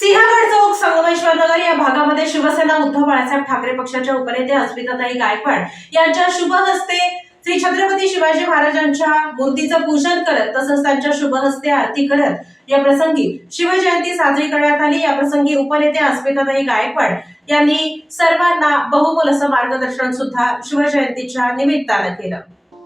सिंहगड चौक संगमेश्वर नगर या भागामध्ये शिवसेना उद्धव बाळासाहेब ठाकरे पक्षाच्या उपनेते अस्मिताताई गायकवाड यांच्या शुभ हस्ते श्री छत्रपती शिवाजी महाराजांच्या मूर्तीचं पूजन करत तसंच त्यांच्या शुभ हस्ते आरती करत या प्रसंगी शिवजयंती साजरी करण्यात आली। या प्रसंगी उपनेते अस्मिताताई गायकवाड यांनी सर्वांना बहुमोल असं मार्गदर्शन सुद्धा शिवजयंतीच्या निमित्तानं केलं।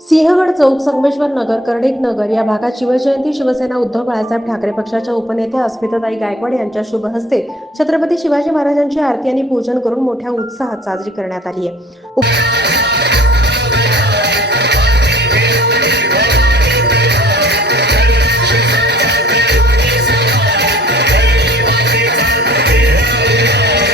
सिंहगड चौक संगमेश्वर नगर कर्णिक नगर या भागात शिवजयंती शिवसेना उद्धव बाळासाहेब ठाकरे पक्षाच्या उपनेत्या अस्मिताताई गायकवाड यांच्या शुभ हस्ते छत्रपती शिवाजी महाराजांची आरती आणि पूजन करून मोठ्या उत्साहात साजरी करण्यात आली आहे।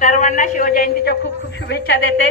सर्वांना शिवजयंतीच्या खूप खूप शुभेच्छा देते।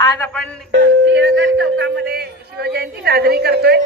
आज आपण सिंहगड चौकामध्ये शिवजयंती साजरी करतोय।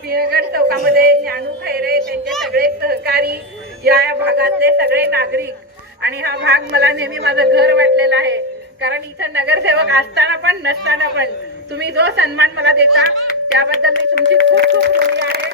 सिंहगड चौकामध्ये ज्ञानू खैरे त्यांचे सगळे सहकारी, या भागातले सगळे नागरिक आणि हा भाग मला नेहमी माझं घर वाटलेलं आहे, कारण इथं नगरसेवक असताना पण नसताना पण तुम्ही जो सन्मान मला देता त्याबद्दल मी तुमची खूप खूप ऋणी आहे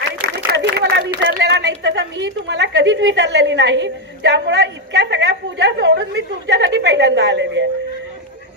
आणि तुम्ही कधीही मला विसरलेला नाही, तसं मीही तुम्हाला कधीच विसरलेली नाही। त्यामुळे इतक्या सगळ्या पूजा सोडून मी तुमच्यासाठी पहिल्यांदा आलेली आहे,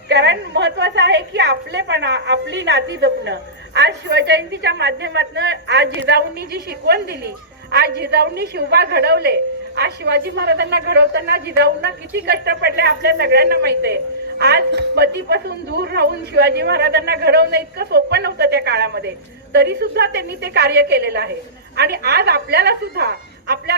कारण महत्वाचं आहे की आपलेपणा, आपली नाती जपणं। आज शिवजयंतीच्या माध्यमातून आज जिजाऊंनी जी शिकवण दिली, आज जिजाऊंनी शिवबा घडवले, आज शिवाजी महाराजांना घडवताना जिजाऊंना किती कष्ट पडले आपल्या सगळ्यांना माहित आहे। आज पतीपासून दूर राहून शिवाजी महाराजांना घडवणं इतकं सोपं नव्हतं त्या काळामध्ये, तरी सुद्धा त्यांनी ते कार्य केलेलं आहे। आणि आज आपल्याला सुद्धा आपल्या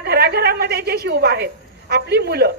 घराघरामध्ये जे शिवबा आहेत, आपली मुलं,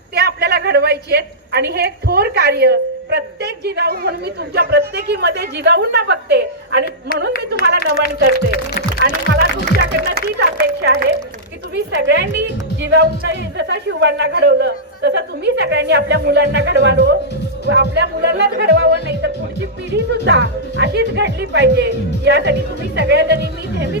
ते आपल्याला घडवायची आहेत आणि हे थोर कार्य प्रत्येक जिजाऊ म्हणून मी तुमच्या प्रत्येकीमध्ये जिजाऊंना बघते आणि म्हणून मी तुम्हाला नमन करते। आणि मला तुमच्याकडनं तीच अपेक्षा आहे की तुम्ही सगळ्यांनी जिजाऊंना जसं शिवबांना घडवलं तसं तुम्ही सगळ्यांनी आपल्या मुलांना घडवावं, आपल्या मुलांनाच घडवावं, नाही तर पुढची पिढी सुद्धा अशीच घडली पाहिजे, यासाठी तुम्ही सगळ्याजणी मी नेहमी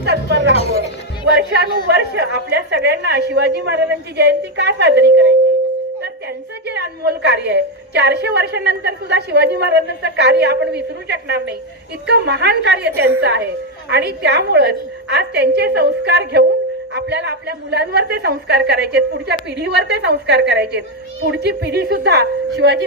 तत्पर राहावं। वर्षानुवर्ष आपल्या सगळ्यांना शिवाजी महाराजांची जयंती का साजरी करायची, तर त्यांचं जे अनमोल कार्य आहे, 400 वर्षानंतर सुद्धा शिवाजी महाराजांचं कार्य आपण विसरू शकणार नाही, इतकं महान कार्य त्यांचं आहे। आणि त्यामुळेच आज त्यांचे संस्कार घेऊन आपल्याला आपल्या मुलांवर ते संस्कार करायचे, पुढच्या पिढीवर ते संस्कार करायचे। पुढची पिढी सुद्धा शिवाजी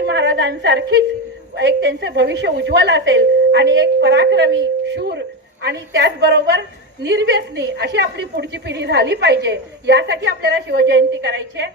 महाराजांसारखीच एक त्यांचं भविष्य उज्ज्वल असेल आणि एक पराक्रमी, शूर आणि त्याचबरोबर निर्व्यसनी अशी आपली पुढची पिढी झाली पाहिजे, यासाठी आपल्याला शिवजयंती करायची आहे।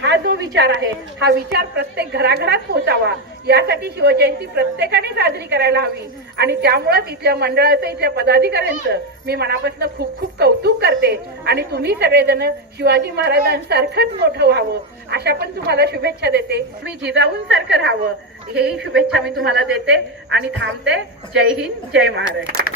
हा जो विचार आहे, हा विचार प्रत्येक घराघरात पोहोचावा, यासाठी शिवजयंती प्रत्येकाने साजरी करायला हवी। आणि त्यामुळेच इथल्या मंडळाचं, इथल्या पदाधिकाऱ्यांचं मी मनापासून खूप खूप कौतुक करते आणि तुम्ही सगळेजण शिवाजी महाराजांसारखंच मोठं व्हावं अशा पण तुम्हाला शुभेच्छा देते। मी जिजाऊंसारखं राहावं हेही शुभेच्छा मी तुम्हाला देते आणि थांबते। जय हिंद, जय महाराष्ट्र।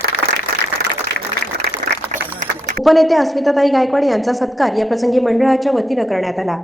उपनेते अस्मिताताई गायकवाड यांचा सत्कार या प्रसंगी मंडळाच्या वतीनं करण्यात आला।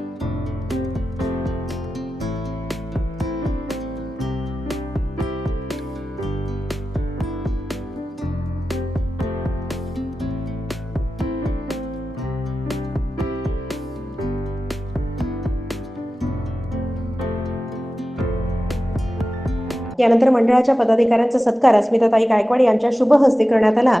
यानंतर मंडळाच्या पदाधिकाऱ्यांचा सत्कार अस्मिताताई गायकवाड यांच्या शुभ हस्ते करण्यात आला।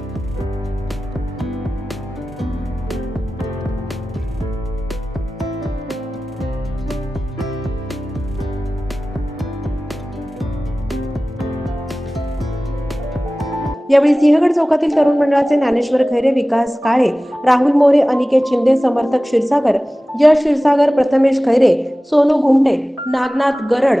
यावेळी सिंहगड चौकातील तरुण मंडळाचे ज्ञानेश्वर खैरे, विकास काळे, राहुल मोरे, अनिकेत शिंदे, समर्थक क्षीरसागर, यश क्षीरसागर, प्रथमेश खैरे, सोनू घुमटे, नागनाथ गरड,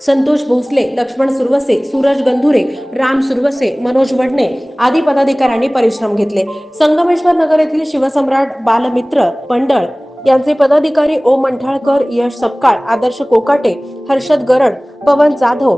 संतोष भोसले, लक्ष्मण सुरवसे, सूरज गंधुरे, राम सुरवसे, मनोज वडणे आदी पदाधिकाऱ्यांनी परिश्रम घेतले. संगमेश्वर नगर येथील शिवसम्राट बालमित्र मंडळ यांचे पदाधिकारी ओम मंठाळकर, यश सपकाळ, आदर्श कोकाटे, हर्षद गरड, पवन जाधव,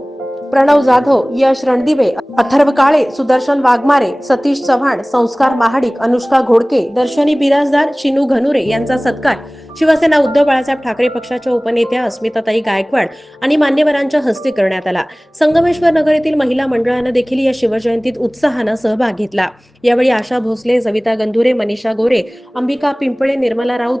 प्रणव जाधव, यश रणदिवे, अथर्व काळे, सुदर्शन वाघमारे, सतीश चव्हाण, संस्कार महाडिक, अनुष्का घोडके, दर्शनी बिराजदार, चिनू घनुरे यांचा सत्कार शिवसेना उद्धव बाळासाहेब ठाकरे पक्षाच्या उपनेत्या अस्मिताताई गायकवाड आणि मान्यवरांच्या हस्ते करण्यात आला. संगमेश्वर नगर येथील महिला मंडळानं देखील या शिवजयंतीत उत्साहानं सहभाग घेतला. यावेळी आशा भोसले, सविता गंधुरे, मनीषा गोरे, अंबिका पिंपळे, निर्मला राऊत,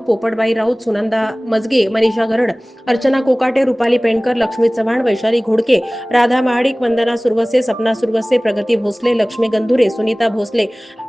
पोपटबाई राऊत, सुनंदा मजगे, मनीषा गरड, अर्चना कोकाटे, रुपाली पेंडकर, लक्ष्मी चव्हाण, वैशाली घोडके, राधा महाडिक, वंदना सुरवसे, सपना सुरवसे, प्रगती भोसले, लक्ष्मी गंधुरे, सुनीता भोसले.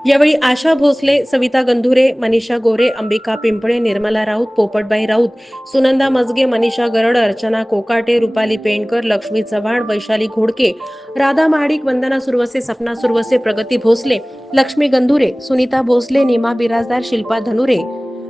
यावेळी आशा भोसले, सविता गंधुरे, मनीषा गोरे, अंबिका पिंपळे, निर्मला राऊत, पोपटबाई राऊत, सुनंदा मजगे, मनीषा गरड, अर्चना कोकाटे, रुपाली पेंडकर, लक्ष्मी चव्हाण, वैशाली घोडके, राधा महाडिक, वंदना सुरवसे, सपना सुरवसे, प्रगती भोसले, लक्ष्मी गंधुरे, सुनीता भोसले, नीमा बिराजदार, शिल्पा धनुरे,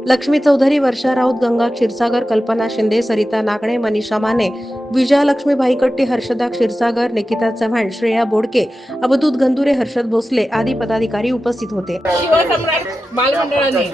लक्ष्मी चौधरी, वर्षा राऊत, गंगा क्षीरसागर, कल्पना शिंदे, सरिता नागणे, मनीषा माने, विजयालक्ष्मी भाईकट्टी, हर्षदा क्षीरसागर, निकिता चव्हाण, श्रेया बोडके, अवधूत गंधुरे, हर्षद भोसले आदी पदाधिकारी उपस्थित होते. शिवसम्राट बालमंडळाने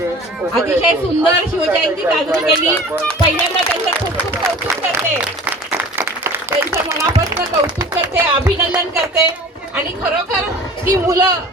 अतिशय सुंदर शिवजयंती साजरी केली. पहिल्यांदा त्यांचं खूप खूप कौतुक करते, त्यांचं मनापासून कौतुक करते, अभिनंदन करते. आणि खरोखर ती मुलं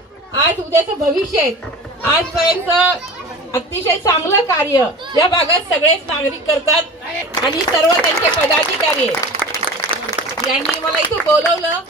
आज उद्याचं भविष्य आहेत. आजपर्यंत अतिशय चांगलं कार्य या भागात सगळेच नागरिक करतात आणि सर्व त्यांचे पदाधिकारी आहेत. यांनी मला इथं बोलवलं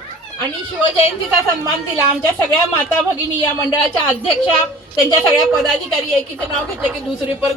आणि शिवजयंतीचा सन्मान दिला. आमच्या सगळ्या माता भगिनी, या मंडळाच्या अध्यक्षा, त्यांच्या सगळ्या पदाधिकारी, एकीचं नाव घेतलं की दुसरी परत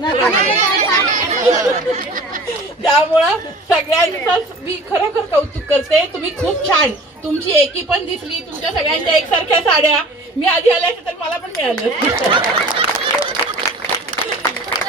त्यामुळं सगळ्यांचं मी खरोखर कौतुक करते. तुम्ही खूप छान, तुमची एकी पण दिसली, तुमच्या सगळ्यांच्या एकसारख्या साड्या. मी आधी आल्या तर मला पण मिळालं.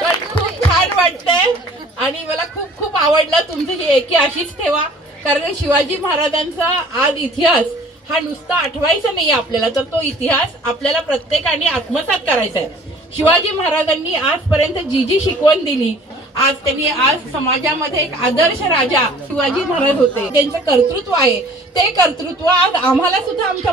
पण खूप छान वाटतंय आणि मला खूप खूप आवडलं. तुमची ही एकी अशीच ठेवा, कारण शिवाजी महाराजांचा आज इतिहास हा नुसता आठवायचा नाही आपल्याला, तर तो इतिहास आपल्याला प्रत्येकाने आत्मसात करायचा आहे. शिवाजी महाराजांनी आजपर्यंत जी जी शिकवण दिली, आज त्यांनी आज समाजामध्ये एक आदर्श राजा शिवाजी महाराज होते. त्यांचं कर्तृत्व आहे, ते कर्तृत्व आज आम्हाला सुद्धा आमच्या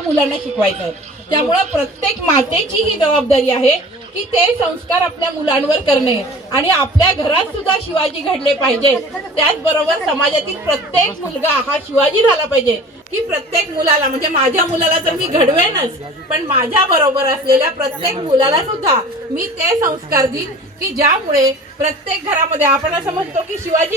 मुलांना शिकवायचं आहे. त्यामुळं प्रत्येक मातेची ही जबाबदारी आहे की ते संस्कार आपल्या मुलांवर करणे आणि आपल्या घरात सुद्धा शिवाजी घडले पाहिजे. त्याचबरोबर समाजातील प्रत्येक मुलगा हा शिवाजी झाला पाहिजे, की प्रत्येक मुलाला, म्हणजे माझ्या मुलाला तर मी घडवेनच, पण माझ्या बरोबर असलेल्या प्रत्येक मुलाला सुद्धा मी ते संस्कार देईन की ज्यामुळे प्रत्येक घरामध्ये, आपण असं म्हणतो की शिवाजी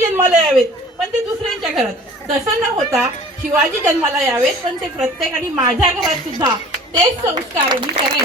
जन्माला यावेत पण ते दुसऱ्यांच्या घरात, तसं न होता शिवाजी जन्माला यावेत पण ते प्रत्येक आणि माझ्या घरात सुद्धा तेच संस्कार मी करेन,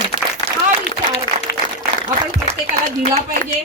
हा विचार आपण प्रत्येकाला दिला पाहिजे.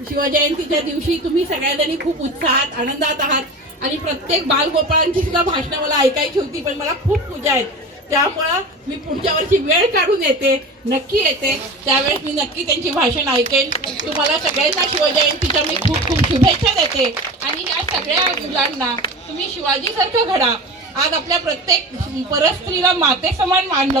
शिवजयंतीच्या दिवशी तुम्ही सगळ्याजणी खूप उत्साहात, आनंदात आहात आणि प्रत्येक बालगोपाळांची सुद्धा भाषणं मला ऐकायची होती, पण मला खूप पूजा आहेत. त्यामुळं मी पुढच्या वर्षी वेळ काढून येते, नक्की येते. त्यावेळेस मी नक्की त्यांची भाषण ऐकेन. तुम्हाला सगळ्यांना शिवजयंतीच्या मी खूप खूप शुभेच्छा देते आणि या सगळ्या मुलांना तुम्ही शिवाजीसारखं घडा. आज आपल्या प्रत्येक परस्त्रीला माते समान मानलं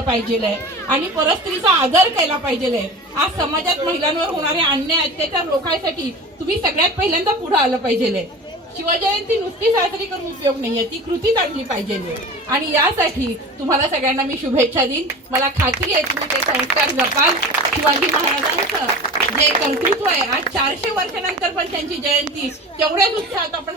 पाहिजे आणि परस्त्रीचा आदर केला पाहिजे. आज समाजात महिलांवर होणारे अन्याय अत्याचार रोखायसाठी तुम्ही सगळ्यात पहिल्यांदा पुढे आलं पाहिजे. शिवजयंती नुसती साजरी करून उपयोग नाहीये, ती कृतीत आणली पाहिजे आणि यासाठी तुम्हाला सगळ्यांना मी शुभेच्छा देईन. मला खात्री आहे तुम्ही ते संस्कार जपाल. शिवाजी महाराजांचं जे कर्तृत्व आहे, आज 400 वर्षानंतर पण त्यांची जयंती तेवढ्याच उत्साहात आपण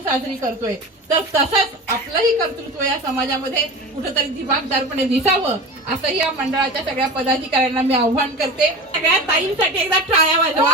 साजरी करतोय, तर तसंच आपलंही कर्तृत्व या समाजामध्ये कुठंतरी दिमागदारपणे दिसावं, असंही या मंडळाच्या सगळ्या पदाधिकाऱ्यांना मी आव्हान करते. सगळ्या ताईंसाठी एकदा टाळ्या वाजवा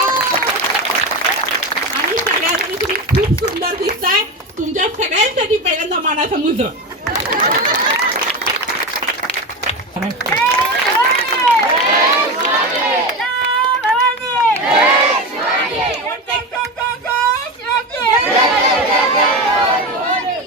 आणि सगळ्यांनी तुम्ही खूप सुंदर दिसताय. तुमच्या सगळ्यांसाठी पहिल्यांदा मानाचं मुद्रा.